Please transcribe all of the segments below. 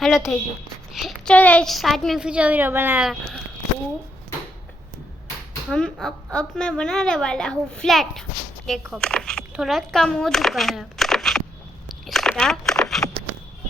Hello थे जी। चलो साथ में फ्यूचर वीडियो बना रहा हूँ। हम अब मैं बनाने वाला हूँ फ्लैट। देखो थोड़ा कम हो चुका है इसका,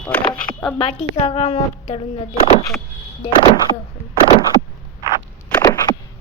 और अब बाकी का काम अब करूँगा। देखो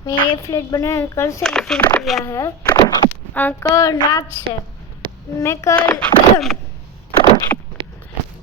मैं ये फ्लैट बनाने कल से शुरू किया है, कल रात से। मैं कल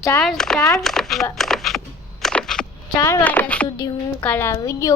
चार वाग्या સુધી હું કાલે વિડીયો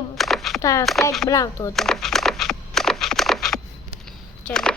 ફ્લેટ બનાવતો હતો। चलो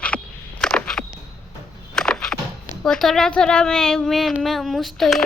वो थोड़ा मैं मुझ तो ये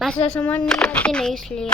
भाषा समझ नहीं आती ना, इसलिए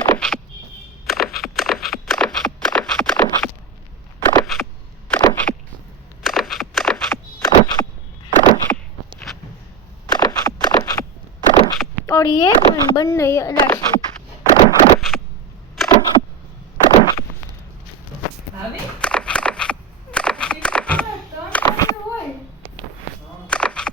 और ये बन रही है राशि।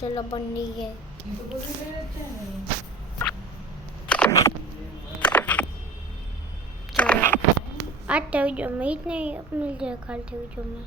चलो बन गई है। चलो आज वीडियो में इतना ही, मिल जाएगा कल वीडियो में।